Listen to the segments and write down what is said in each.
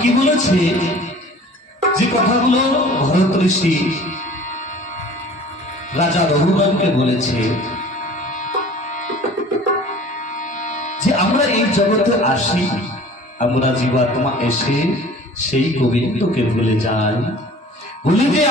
কি বলেছে, যে কথাগুলো ভরত ঋষি রাজা রঘুরামকে বলেছে যে আমরা এই জগতে আসি, আমরা জীবাত্মা এসে সেই গোবিন্দকে ভুলে যাই, বলি যে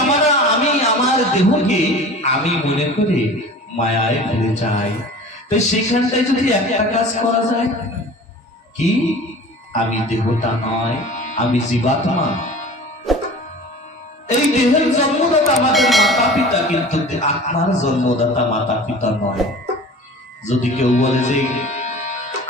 আমি আমার দেহকে আমি মনে করে মায়ায় ভুলে যাই। তাই সেখানটায় যদি একটা কাজ করা যায়, কি আমি দেহটা নয়, আমি জীবাত্মা। এই দেহের জন্মদাতা আমাদের মাতা পিতা, কিন্তু আত্মার জন্মদাতা মাতা পিতা নয়। যদি কেউ বলে যে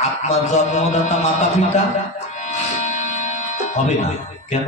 আত্মার জন্মদাতা মাতা পিতা, হবে না। কেন?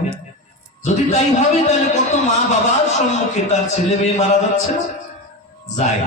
যদি তাই হবে তাহলে কত মা বাবার সম্মুখে তার ছেলে মেয়ে মারা যাচ্ছে, যায়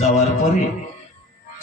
যাওয়ার পরে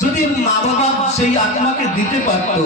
যদি মা বাবা সেই আত্মাকে দিতে পারত,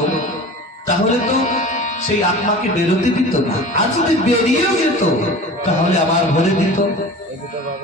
তাহলে তো সেই আত্মাকে বেরোতে দিত না। আর যদি বেরিয়েও যেত তাহলে আবার ভরে দিত,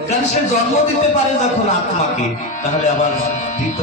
কারণ সে জন্ম দিতে পারে যখন আত্মাকে, তাহলে আবার দিত।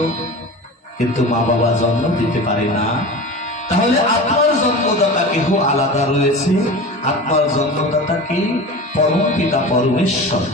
কিন্তু মা বাবা জন্ম দিতে পারে না। তাহলে আত্মার জন্মদাতা কেহ আলাদা রয়েছে, আত্মার জন্মদাতাকে পরম পিতা পরমেশ্বর।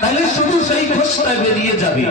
তাহলে শুধু সেই ঘোষটা বেরিয়ে যাবে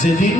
যেদিন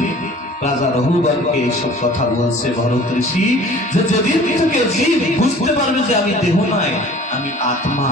রাজা রঘুবরকে এইসব কথা বলছে ভরত ঋষি, যে যেদিন থেকে জীব বুঝতে পারবে যে আমি দেহ নয়, আমি আত্মা,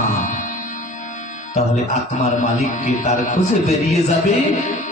তাহলে আত্মার মালিককে তার খোঁজে বেরিয়ে যাবে,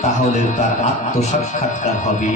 তাহলে তার আত্মসাক্ষাৎকার হবে।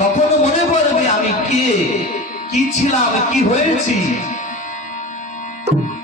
তখন মনে পড়বে আমি কে, কি ছিলাম, কি হয়েছি,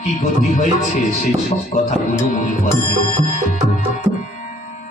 কি গতি হয়েছে, সেই সব কথাগুলো মনে পড়বে।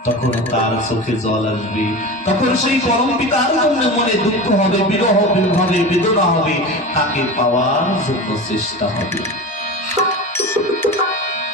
তখন তার চোখে জল আসবে, তখন সেই পরম পিতার জন্য মনে দুঃখ হবে, বিরহ হবে, বেদনা হবে, তাকে পাওয়ার জন্য চেষ্টা হবে।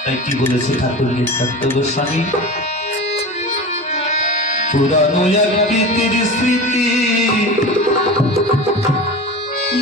তাই কি বলেছে ঠাকুর নিত্যানন্দ গোস্বামী, পুরানো এক প্রীতির স্মৃতি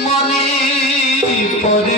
মনে পড়ে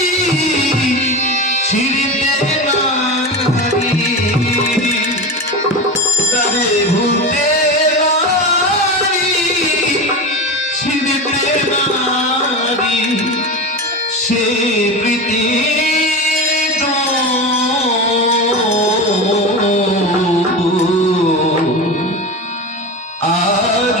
আজ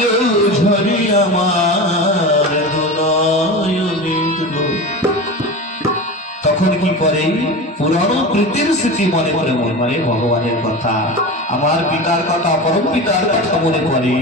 ঝরি আমার পুরানো প্রীতির স্মৃতি মনে পড়ে, মানে ভগবানের কথা, আমার পিতার কথা, পরম পিতার কথা মনে পড়ে।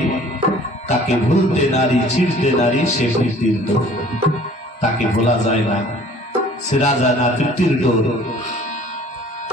তাকে ভুলতে নারী, ছিড়তে নারী, সে প্রীতির ডোর, তাকে ভোলা যায় না, ছেড়া যায় না প্রীতির ডোর।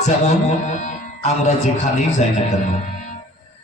যেমন আমরা যেখানেই যাই না কেন,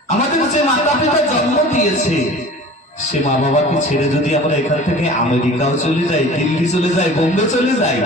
আমাদের যে মাতা পিতা জন্ম দিয়েছে, সে মা বাবাকে ছেড়ে যদি আমরা এখান থেকে আমেরিকাও চলে যাই, দিল্লি চলে যাই, বোম্বে চলে যাই,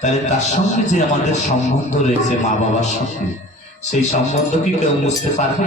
তাহলে তার সঙ্গে যে আমাদের সম্বন্ধ রয়েছে মা বাবার সঙ্গে, সেই সম্বন্ধ কি কেউ মুছতে পারবে?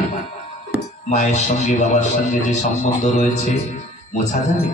মায়ের সঙ্গে বাবার সঙ্গে যে সম্বন্ধ রয়েছে মোছা যাবে?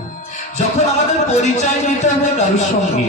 যখন আমাদের পরিচয় নিতে হবে কারোর সঙ্গে,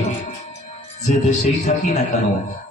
যে দেশেই থাকি না কেন,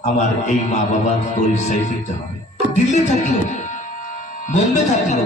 আমার এই মা বাবার পরিচয় দিতে হবে। দিল্লি থাকলো, বোম্বে থাকলো,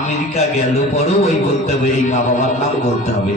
আমেরিকা গেল পরেও ওই বলতে হবে, এই মা বাবার নাম বলতে হবে।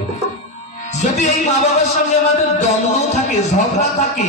যদি এই মা বাবার সঙ্গে আমাদের দ্বন্দ্ব থাকে, ঝগড়া থাকে,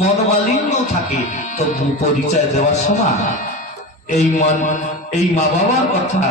মনোমালিন্য থাকে, তো পরিচয় দেওয়ার সময় এই মা বাবার কথা,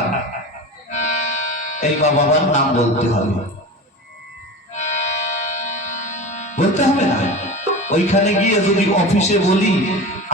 এই মা বাবার নাম বলতে হবে, বলতে হবে না? ওইখানে গিয়ে যদি অফিসে বলি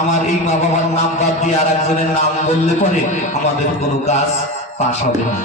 আমার এই মা বাবার নাম বাদ দিয়ে আর একজনের নাম বললে পরে আমাদের কোনো কাজ পাস হবে না,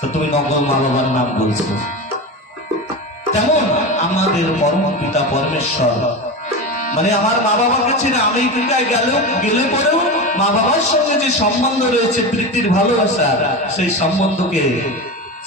তো তুমি নকল মা বাবার নাম বলছো। তেমন আমাদের পরম পিতা পরমেশ্বর, মানে আমার মা বাবাকে ছেড়ে আমেরিকায় গেলে পরেও মা বাবার সঙ্গে যে সম্বন্ধ রয়েছে প্রীতির ভালোবাসা, সেই সম্বন্ধকে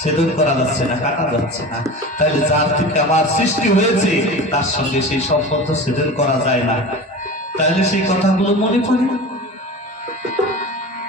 ছেদন করা যাচ্ছে না, কাটা যাচ্ছে না। তাহলে যার থেকে আমার সৃষ্টি হয়েছে তার সঙ্গে সেই সম্বন্ধ ছেদন করা যায় না, তাহলে সেই কথাগুলো মনে পড়ে।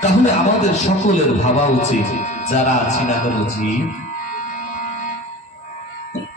তাহলে আমাদের সকলের ভাবা উচিত, যারা আছি না কেন জীব,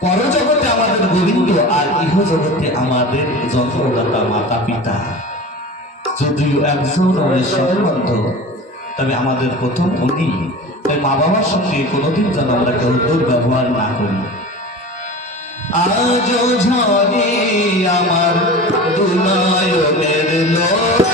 পরজগতে আমাদের গোবিন্দ আর ইহ জগতে আমাদের জন্মদাতা মাতা পিতা যদিও একজন সম্বন্ধ, তবে আমাদের প্রথম উনি। তাই মা বাবার সঙ্গে কোনোদিন যেন আমরা কেউ দুর্ব্যবহার না করি। আজও ঝরে আমার দুনয়নের লোক,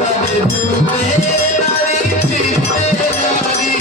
তবে ভুলে নারী চিনতে নারী,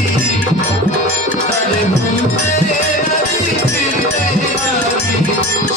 তবে ভুলে নারী চিনতে নারী,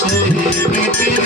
সেই প্রীতির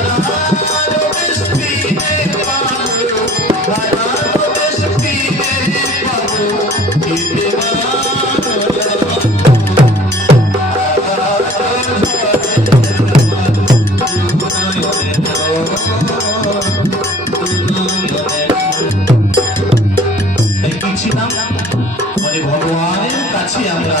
ভগবানের কাছে আমরা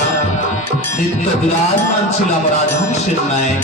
নিত্য বিরাজমান ছিলাম রাজহংসের ন্যায়,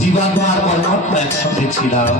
জীবাত্মার পরমাত্মা একসঙ্গে ছিলাম।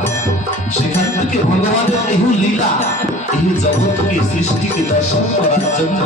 সেখান থেকে ভগবানের এই লীলা, এই জগৎকে সৃষ্টিকে দর্শন করার জন্য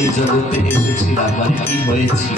এই জগতে এসেছিলাম। মানে কি হয়েছি,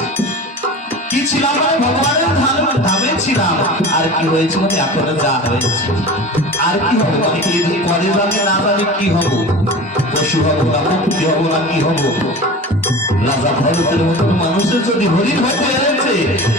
কি ছিলাম, মানে ভগবানের ধামে ছিলাম। আর কি হয়েছে, মানে এখনো যা হয়েছে আর কি হবে, মানে এর পরে জানি না জানি কি হব, পশু হব না মুক্তি হব না কি হব। রাজা ভরতের মতন মানুষের যদি হরিণ হতে হয়েছে,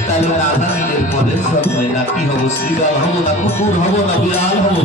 তাহলে না জানি এর পরে জন্মে না কি হব, শ্রীগাল হব না কুকুর হব না বিড়াল হব,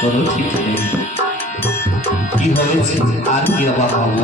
কোনো ঠিক নেই। কি হয়েছে আর কি আবার হব,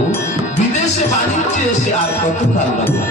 বিদেশে বাণিজ্যে এসে আর কতকাল লাগবে।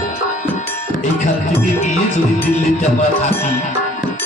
এইখান থেকে গিয়ে যদি দিল্লিতে আমরা থাকি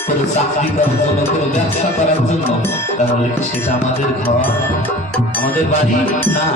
কোনো চাকরি করার জন্য, কোনো ব্যবসা করার জন্য, তাহলে কি সেটা আমাদের ঘর, আমাদের বাড়ি না?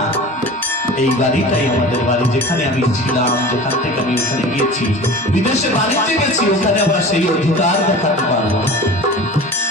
এই বাড়িটাই আমাদের বাড়ি, যেখানে আমি ছিলাম, যেখান থেকে আমি ওখানে গিয়েছি, বিদেশে বাণিজ্যে গেছি, ওখানে আমরা সেই অধিকার দেখাতে পারবো।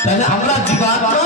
তাহলে আমরা জীবাত্মা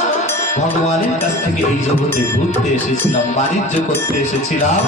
ভগবানের কাছ থেকে এই জগতে ঘুরতে এসেছিলাম, বাণিজ্য করতে এসেছিলাম।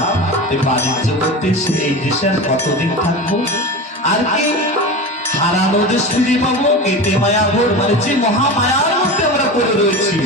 এই বাণিজ্য করতে এসে এই দেশে আর কতদিন থাকবো? আর কি হারানো দেশ ফিরে পাবো? কেটে মায়া ঘোর, মানে যে মহামায়ার মধ্যে আমরা পড়ে রয়েছি,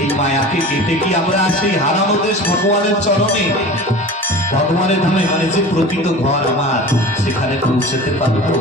এই মায়াকে কেটে কি আমরা সেই হারানো দেশ ভগবানের চরণে, ভগবানের ধামে, মানে যে প্রকৃত ঘর আমার, সেখানে পৌঁছতে পারবো?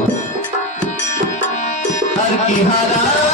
আর কি হারানো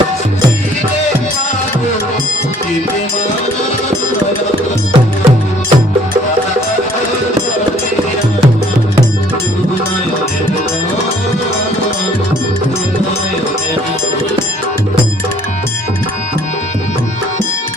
দেশ ফিরে পাবো, কেটে মায়া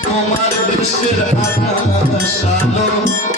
তোমার দেশের আকাশ আলো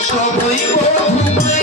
সবই ঘুমে,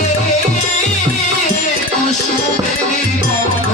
কুসুমেরই গন্ধ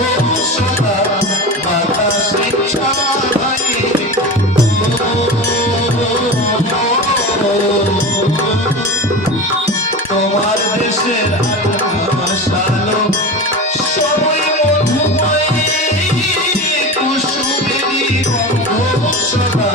সদা বাতাসে ছড়ায়। তোমার দেশের আকাশ আলো সবই মধুময়, কুসুমেরই গন্ধ সদা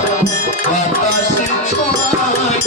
বাতাসে ছড়ায়।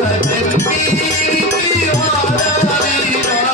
তাদের প্রীতি ভরা হৃদয়,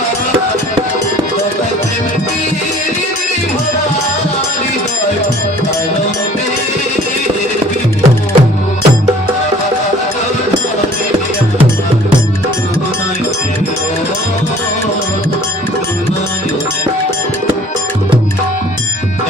তাদের প্রীতি ভরা হৃদয়, আনন্দে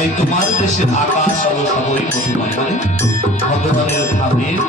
এই তোমার দেশের আকাশ আলো সবই মধুময়, মানে ভগবানের ধামের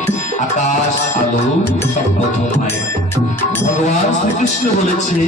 আকাশ আলো সব মধুময়। ভগবান শ্রীকৃষ্ণ বলেছে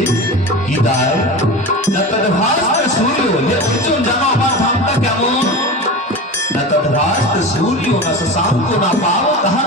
গীতায়, না তাদের ভাষা সূর্য, হে অর্জুন জানো আমার ধামটা কেমন? না তাদের भास्त सूर्य न शशांक न पाव कहा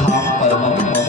ধাম পরমম মম।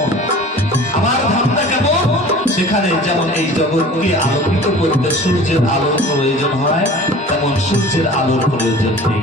আমার ধামটা কেমন? সেখানে যেমন এই জগৎকে আলোকিত করতে সূর্যের আলোর প্রয়োজন হয়, তেমন সূর্যের আলোর প্রয়োজন নেই।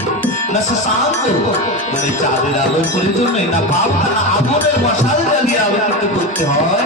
না শশাঙ্ক মানে চাঁদের আলোর প্রয়োজন নেই, না পাবনা না আগুনের মশাল জ্বালিয়ে আলোকিত করতে হয়,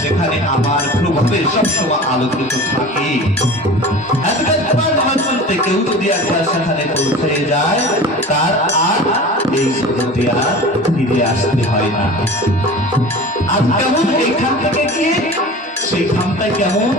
সেখানে আমার প্রভাবে সবসময় আলোকিত থাকে। কেউ যদি একবার সেখানে পৌঁছে যায়, তার আর এই জগতে আর ফিরে আসতে হয় না। আর কেমন এইখান থেকে গিয়ে সেই ধামটাই কেমন?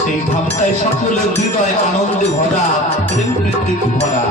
সেই ধামটাই সকলের হৃদয় আনন্দে ভরা, প্রেম প্রীতিতে ভরা।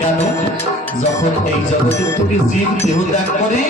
কেন? যখন এই জগতের থেকে জীব দেহ ত্যাগ করে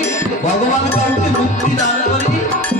ভগবান কাউকে মুক্তি দান করে,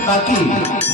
তাকে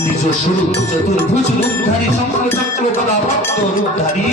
নিজ স্বরূপ চতুর্ভুজ রূপধারী শঙ্খচক্র গদা ভক্ত রূপধারী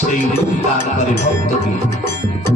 সেই রূপ দান করে ভক্তকে।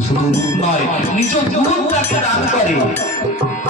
শুধু রূপ নয়, নিজ গুণ তাকে দান করে।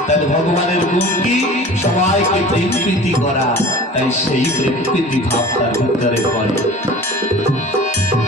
তাহলে ভগবানের গুণ কি? সবাইকে প্রেম প্রীতি করা। তাই সেই প্রেম প্রীতি ভাব তার ভিতরে পড়ে।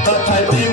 তথায় প্রেম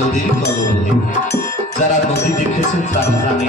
নদীর কলরবে। যারা নদী দেখেছেন তারা জানে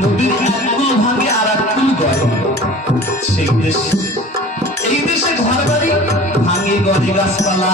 নদীর এককুল ভাঙে আর এককুল গড়ে। সেই দেশ, এই দেশে ঘর বাড়ি ভাঙে গড়ে, গাছপালা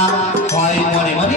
হয় মনে মনে,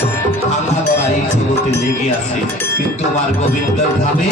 ভাঙা গড়া এই জগতে লেগে আছে। কিন্তু আমার গোবিন্দের ধামে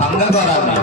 ভাঙা গড়া নেই।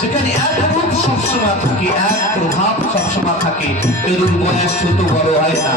সেখানে এক রূপ সবসময় থাকে, এক প্রভাব সবসময় থাকে। কেরুর বয়স ছোট বড় হয় না,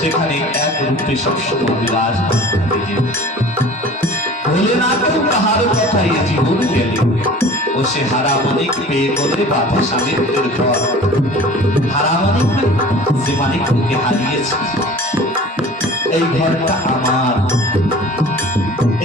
সেখানে এক রূপে সবসময় বিরাজ থাকে। বলে না কেউ কাহার কথা এ জীবন গেলে, ও সে হারামানিক পেয়ে বলে বাধে স্বামীর ঘর। হারামানিক যে মানিককে হারিয়েছে, এই ঘরটা আমার।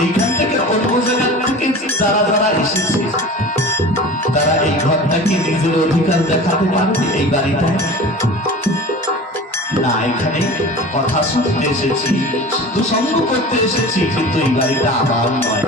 এইখান থেকে অন্য জায়গা থেকে যারা যারা এসেছে, তারা এই ঘরটাকে নিজের অধিকার দেখাতে পারবে এই বাড়িটায় না। এখানে কথা শুনতে এসেছি, শুধু সঙ্গ করতে এসেছি, কিন্তু এই বাড়িটা আমার নয়।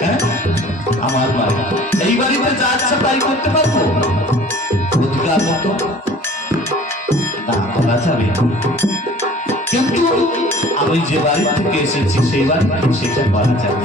হ্যাঁ, আমার বাড়ি। এই বাড়িতে যা ইচ্ছা তাই করতে পারবো অধিকার মতো না, করা যাবে। কিন্তু আমি যে বাড়ি থেকে এসেছি সেই বাড়ি সেটা করা যাবে।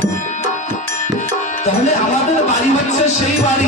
তাহলে আমাদের বাড়ি হচ্ছে সেই বাড়ি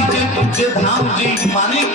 যে ধাম, যে মানিক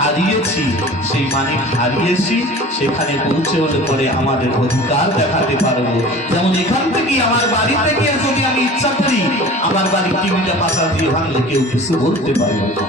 হারিয়েছি, সেই মানিক হারিয়েছি। সেখানে পৌঁছে হলে পরে আমাদের অধিকার দেখাতে পারবো। যেমন এখান থেকে আমার বাড়িতে গিয়ে যদি আমি ইচ্ছা করি, আমার বাড়ির টিভিটা পাশা দিয়ে ভাঙলে কেউ কিছু বলতে পারবে না,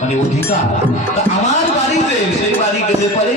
মানে অধিকার। তা আমার বাড়িতে সেই বাড়ি গেলে পরে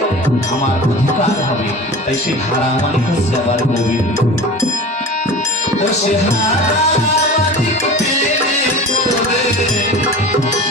আমার অধিকার হবে। তাই সেই হারা মানিক হচ্ছে আবার গোবিন্দ। ও সে হারা মানিক পেলে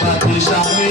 বাকি স্বামী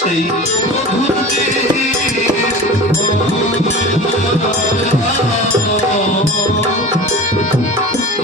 সেই বন্ধু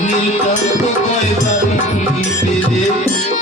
নীলকান্ত কয় বাড়ি পেলে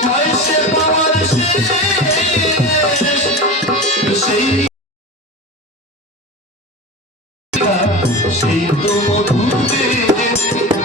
হয় সে পাওয়ার শেষ, সেই সেই তো মধুতে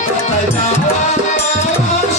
কথায় যাওয়া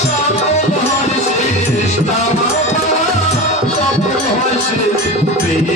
সফল হয় শেষ, যাওয়া সফল হয় শেষ, প্রেম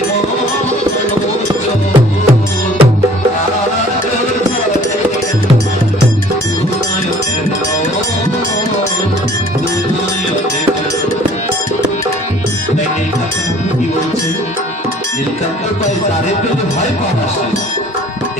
নীলকান্ত কয় যারে পেলে ভয় পাওয়া শেষ।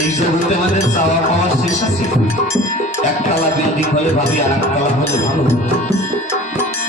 এই জগতে আমাদের চাওয়া পাওয়ার শেষ আছে? একতলা বিল্ডিং হলে ভাবি আর একতলা হলে ভালো হতো,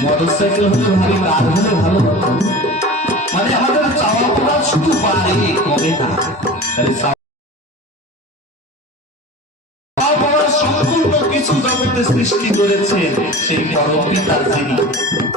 মোটরসাইকেল হলে ভাবি কার হলে ভালো হতো। মানে আমাদের চাওয়া পাওয়া শুধু বাড়ে কমে না। তাহলে চাওয়া পাওয়ার সম্পূর্ণ কিছু জগতে সৃষ্টি করেছেন সেই পরম পিতার যিনি,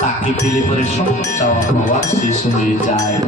তাকে পেলে পরে সব চাওয়া পাওয়া শেষ হয়ে যায়।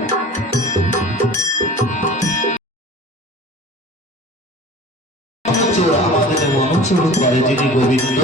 আমাদের মনোচোর করে যিনি গোবিন্দ,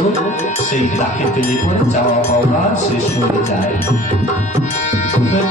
সেই তাকে পেলে পরে চাওয়া পাওয়া শেষ হয়ে যায়।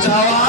চাওয়া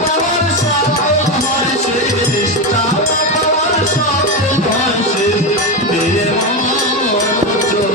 পাওয়ার সফল হয় শেষ, চাওয়া পাওয়ার সফল হয় শেষ, প্রেম মনোচোর।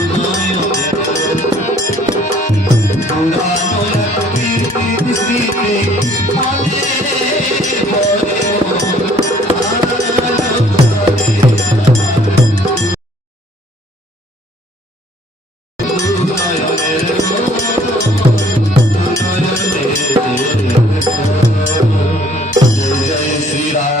जय श्री राम।